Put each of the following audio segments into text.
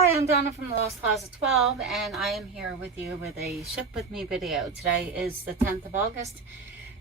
Hi, I'm Donna from the Lost Closet 12, and I am here with you with a Ship With Me video. Today is the 10th of August.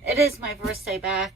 It is my first day back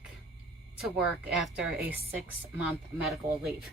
to work after a 6-month medical leave.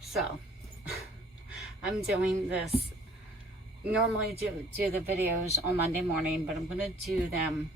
So, I'm doing this, normally do the videos on Monday morning, but I'm going to do them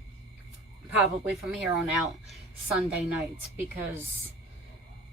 probably from here on out Sunday nights because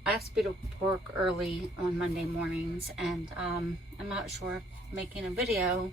I have to be to work early on Monday mornings, and I'm not sure if making a video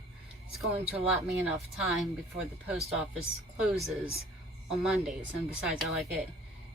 is going to allot me enough time before the post office closes on Mondays. And besides, I like it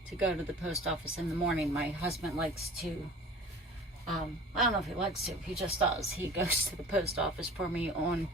to go to the post office in the morning. My husband likes to, I don't know if he likes to, he just does. He goes to the post office for me on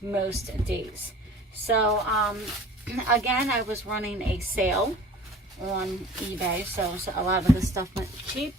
most days. So, again, I was running a sale on eBay, so a lot of the stuff went cheap,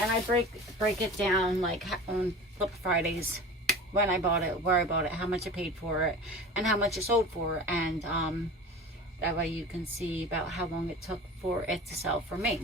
and I break it down like on Flip Fridays, when I bought it, where I bought it, how much I paid for it, and how much it sold for, and that way you can see about how long it took for it to sell for me.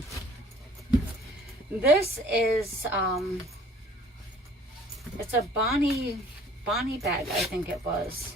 This is it's a Bonnie bag, I think it was.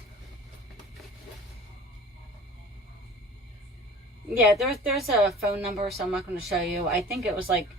Yeah, there's a phone number, so I'm not going to show you. I think it was like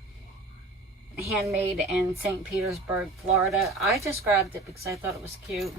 handmade in St. Petersburg, Florida. I just grabbed it because I thought it was cute.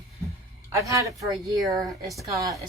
I've had it for a year. It's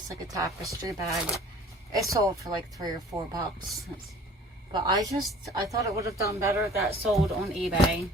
like a tapestry bag. It sold for like $3 or $4. But I thought it would have done better. That sold on eBay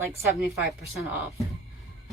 like 75% off.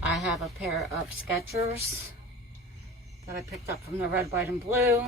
I have a pair of Skechers that I picked up from the Red, White, and Blue.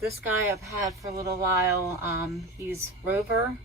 This guy I've had for a little while. He's Rover.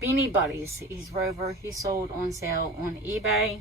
Beanie Buddies. He's Rover. He sold on sale on eBay.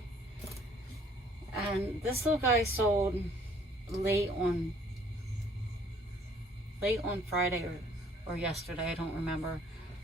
And this little guy sold late on Friday or yesterday. I don't remember.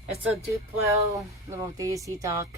It's a Duplo little Daisy Duck.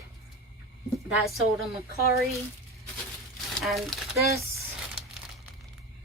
That sold on Mercari. And this,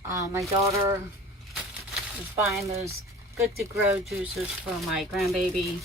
my daughter was buying those Good to Grow juices for my grandbaby,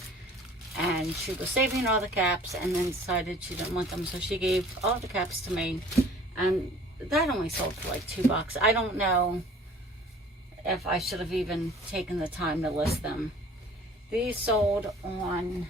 and she was saving all the caps and then decided she didn't want them, so she gave all the caps to me, and that only sold for like $2. I don't know if I should have even taken the time to list them. These sold on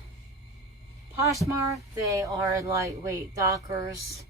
Poshmark. They are lightweight Dockers.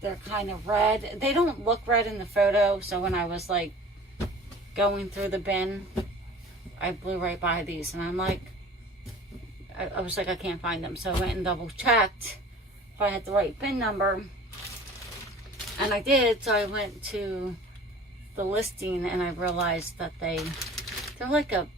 They're kind of red. They don't look red in the photo, so when I was like going through the bin, I blew right by these, and I'm like, I was like, I can't find them. So I went and double checked if I had the right bin number, and I did. So I went to the listing, and I realized that they're like a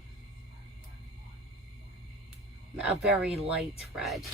very light red.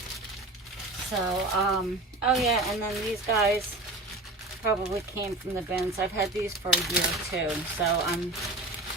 So oh yeah, and then these guys probably came from the bins. I've had these for a year too. So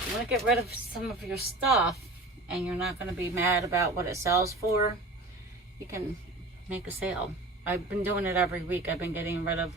you want to get rid of some of your stuff and you're not going to be mad about what it sells for, you can make a sale. I've been doing it every week. I've been getting rid of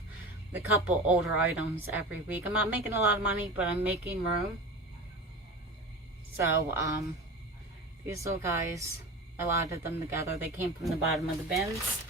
the couple older items every week. I'm not making a lot of money, but I'm making room. So these little guys, I loaded them together. They came from the bottom of the bins.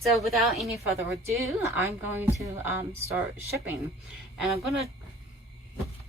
So without any further ado, I'm going to start shipping. And I'm going to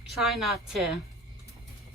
try not to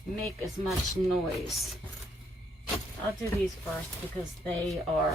make as much noise. I'll do these first because they are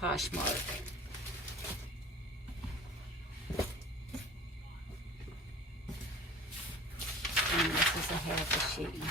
Poshmark. And this is a half a sheet.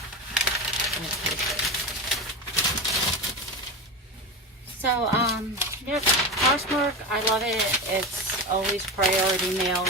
So, yep, Poshmark, I love it. It's always priority mail.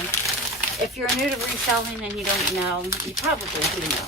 If you're new to reselling and you don't know, you probably do know,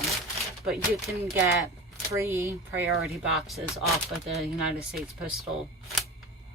but you can get free priority boxes off of the United States Postal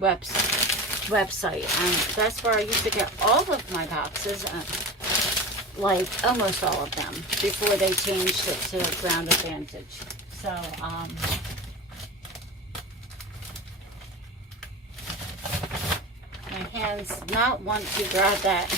website. And that's where I used to get all of my boxes, like almost all of them, before they changed it to Ground Advantage. So, my hands not want to grab that.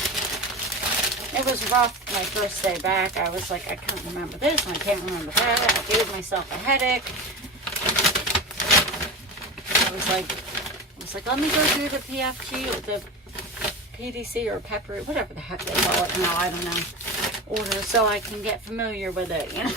It was rough my first day back. I was like, I can't remember this and I can't remember that. I gave myself a headache. I was like, like, let me go through the PFG or the PDC or Pepper, whatever the heck they call it now, I don't know, order, so I can get familiar with it, you know.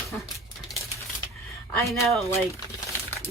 I know, like,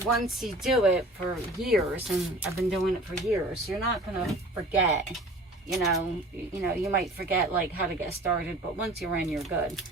once you do it for years, and I've been doing it for years, you're not going to forget, you know, you might forget, like, how to get started, but once you're in, you're good.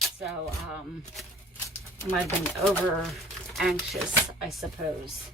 So, I might have been over anxious, I suppose.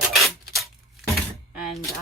So, and,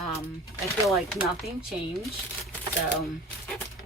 I feel like nothing changed, so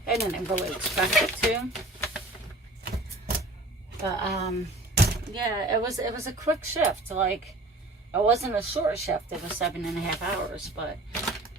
I didn't really expect it to. But, yeah, it was a quick shift. Like, it wasn't a short shift. It was 7.5 hours, but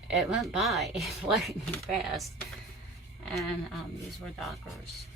it went by lightning fast. And these were Dockers.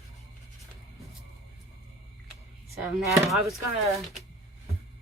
So now I was gonna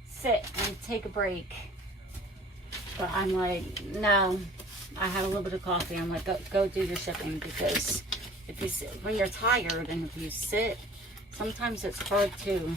sit and take a break, but I'm like, no. I had a little bit of coffee. I'm like, go do your shipping, because if you sit, when you're tired and if you sit, sometimes it's hard to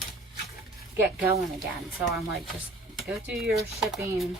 get going again. So I'm like, just go do your shipping,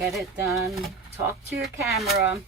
get it done, talk to your camera.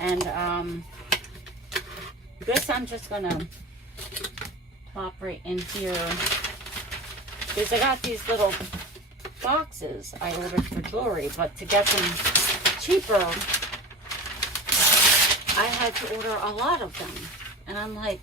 And this I'm just gonna pop right in here, because I got these little boxes I ordered for jewelry, but to get them cheaper I had to order a lot of them. And I'm like,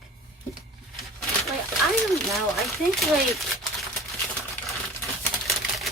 I don't know. I think, like,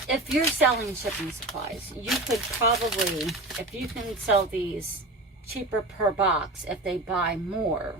if you're selling shipping supplies, you could probably, if you can sell these cheaper per box, if they buy more,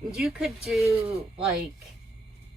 you could do, like,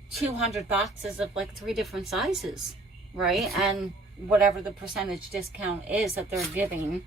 200 boxes of, like, 3 different sizes, right? And whatever the percentage discount is that they're giving,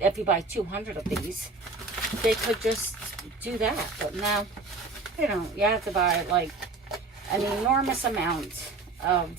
if you buy 200 of these, they could just do that. But no, you don't. You have to buy, like, an enormous amount of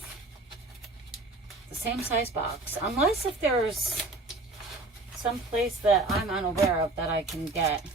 the same size box, unless if there's some place that I'm unaware of that I can get.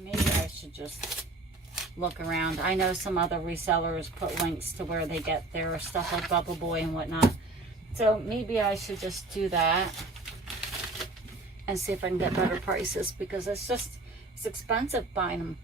Maybe I should just look around. I know some other resellers put links to where they get their stuff, like Bubble Boy and whatnot, so maybe I should just do that and see if I can get better prices, because it's expensive buying them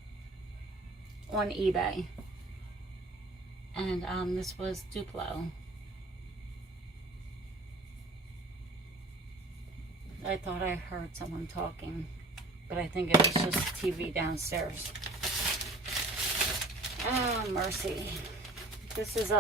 on eBay. And this was Duplo. I thought I heard someone talking, but I think it was just TV downstairs. Oh, mercy. This is,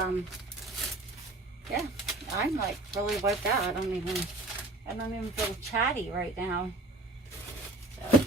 yeah, I'm like really wiped out. I don't even feel chatty right now. So,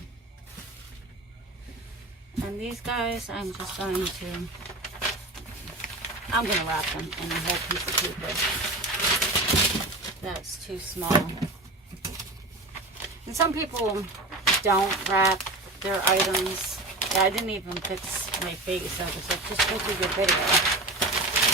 and these guys, I'm going to wrap them in a whole piece of paper. That's too small. And some people don't wrap their items. Yeah, I didn't even fix my face. I was like, just go through your video.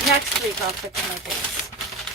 Next week I'll fix my face.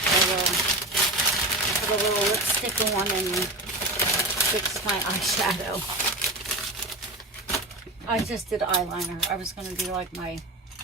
I will put a little lipstick on and fix my eyeshadow. I just did eyeliner. I was going to do like my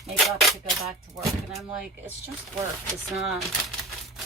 makeup to go back to work. And I'm like, it's just work. It's not,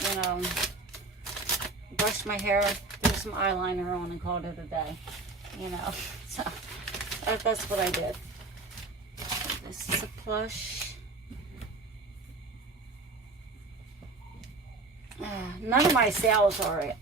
you know, brush my hair, do some eyeliner on and call it a day. You know, so that's what I did. This is a plush. None of my sales are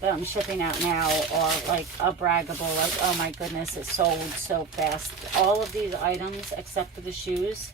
that I'm shipping out now are like a braggable, like, oh my goodness, it sold so fast. All of these items, except for the shoes,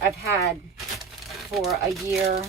I've had for a year,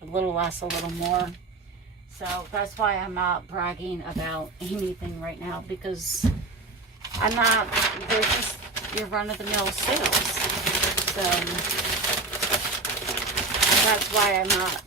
a little less, a little more. So that's why I'm not bragging about anything right now, because I'm not, they're just your run-of-the-mill sales. So that's why I'm not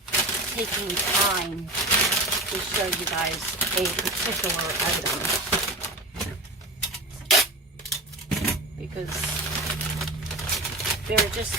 taking time to show you guys a particular item, because they're just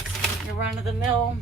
your run-of-the-mill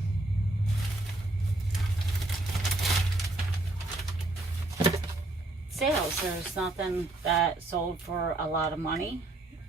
sales. There's nothing that sold for a lot of money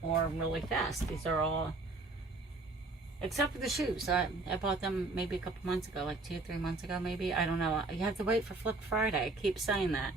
or really fast. These are all Except for the shoes. I bought them maybe a couple months ago, like 2-3 months ago maybe. I don't know. You have to wait for Flip Friday. I keep saying that.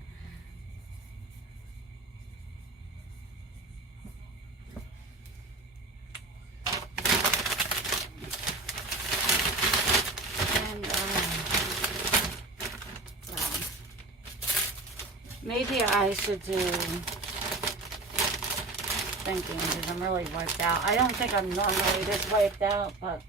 And, well, maybe I should do... thinking because I'm really wiped out. I don't think I'm normally this wiped out, but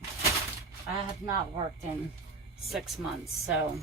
I have not worked in 6 months, so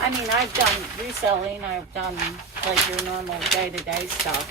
I mean, I've done reselling, I've done like your normal day-to-day stuff,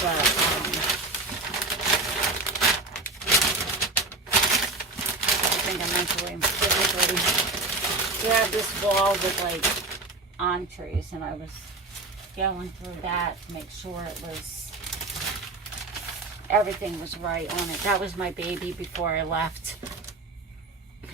but I think I'm mentally and physically. We have this wall with like entrees, and I was going through that to make sure it was, everything was right on it. That was my baby before I left,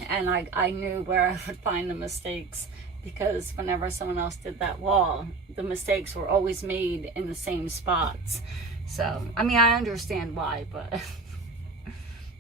and I knew where I would find the mistakes, because whenever someone else did that wall, the mistakes were always made in the same spots. So I mean, I understand why, but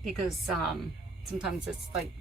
because sometimes it's like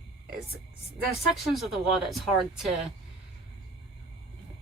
there's sections of the wall that's hard to,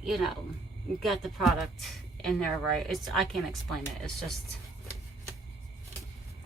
you know, get the product in there right. I can't explain it. It's just,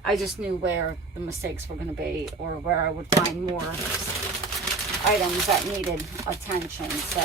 I just knew where the mistakes were going to be, or where I would find more items that needed attention. So,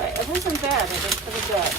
but it wasn't bad. It was pretty good,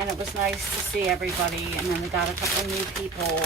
and it was nice to see everybody. And then we got a couple new people.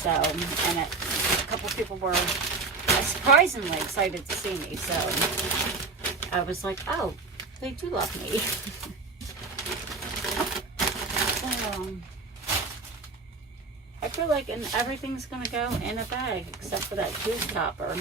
So, and a couple people were surprisingly excited to see me. So I was like, oh, they do love me. So, I feel like everything's going to go in a bag except for that juice topper,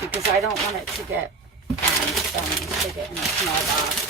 because I don't want it to get stony. Stick it in a small box.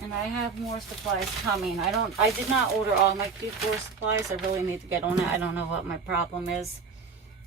And I have more supplies coming. I did not order all my Q4 supplies. I really need to get on it. I don't know what my problem is.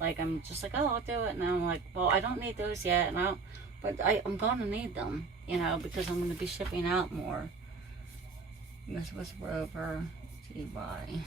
Like, I'm just like, oh, I'll do it. And I'm like, well, I don't need those yet. And but I'm going to need them, you know, because I'm going to be shipping out more. This was Rover GY.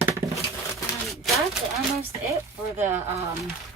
And that's almost it for the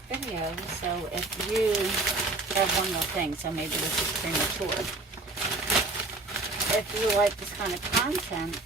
video. So if you have one more thing, so maybe this is premature. If you like this kind of content,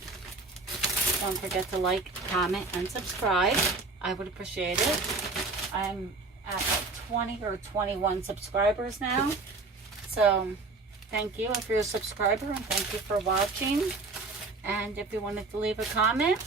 don't forget to like, comment, and subscribe. I would appreciate it. I'm at like 20 or 21 subscribers now. So thank you if you're a subscriber, and thank you for watching. And if you wanted to leave a comment,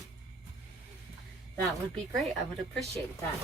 that would be great. I would appreciate that.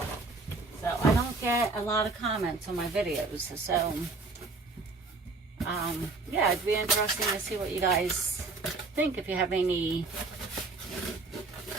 So I don't get a lot of comments on my videos. So yeah, it'd be interesting to see what you guys think. If you have any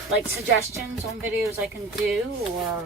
like suggestions on videos I can do, or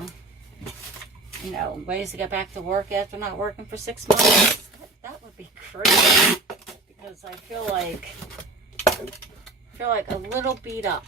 you know, ways to get back to work after not working for 6 months, that would be great, because I feel like a little beat up.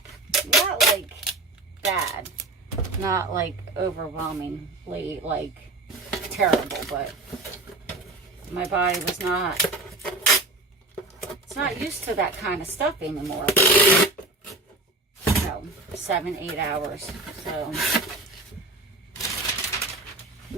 Not like bad, not like overwhelmingly like terrible, but my body was not, it's not used to that kind of stuff anymore. 7-8 hours. So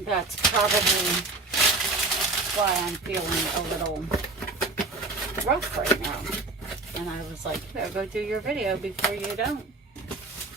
that's probably why I'm feeling a little rough right now. And I was like, you better go do your video before you don't.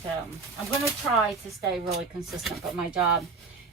So I'm going to try to stay really consistent, but my job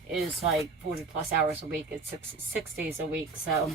is like 40 plus hours a week. It's 6 days a week. So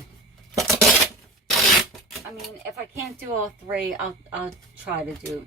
I mean, if I can't do all 3, I'll try to do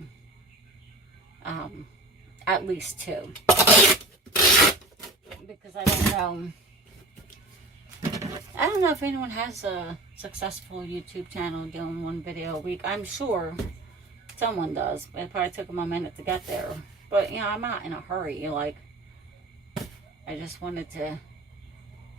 at least 2, because I don't know if anyone has a successful YouTube channel doing 1 video a week. I'm sure someone does. It probably took them a minute to get there, but you know, I'm not in a hurry. Like, I just wanted to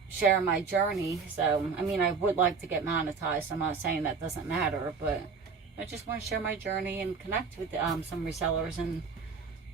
share my journey. So I mean, I would like to get monetized. I'm not saying that doesn't matter, but I just want to share my journey and connect with some resellers, and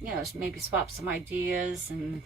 you know, maybe swap some ideas and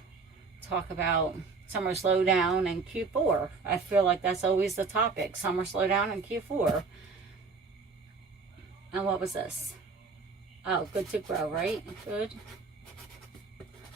talk about summer slowdown and Q4. I feel like that's always the topic, summer slowdown and Q4. And what was this? Oh, good to grow, right? Good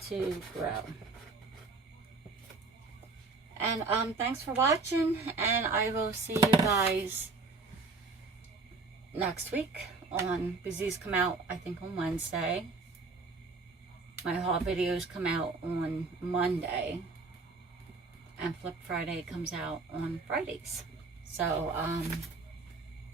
to grow. And thanks for watching, and I will see you guys next week on, because these come out I think on Wednesday. My haul videos come out on Monday, and Flip Friday comes out on Fridays. So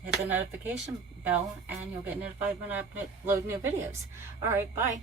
hit the notification bell and you'll get notified when I load new videos. All right, bye.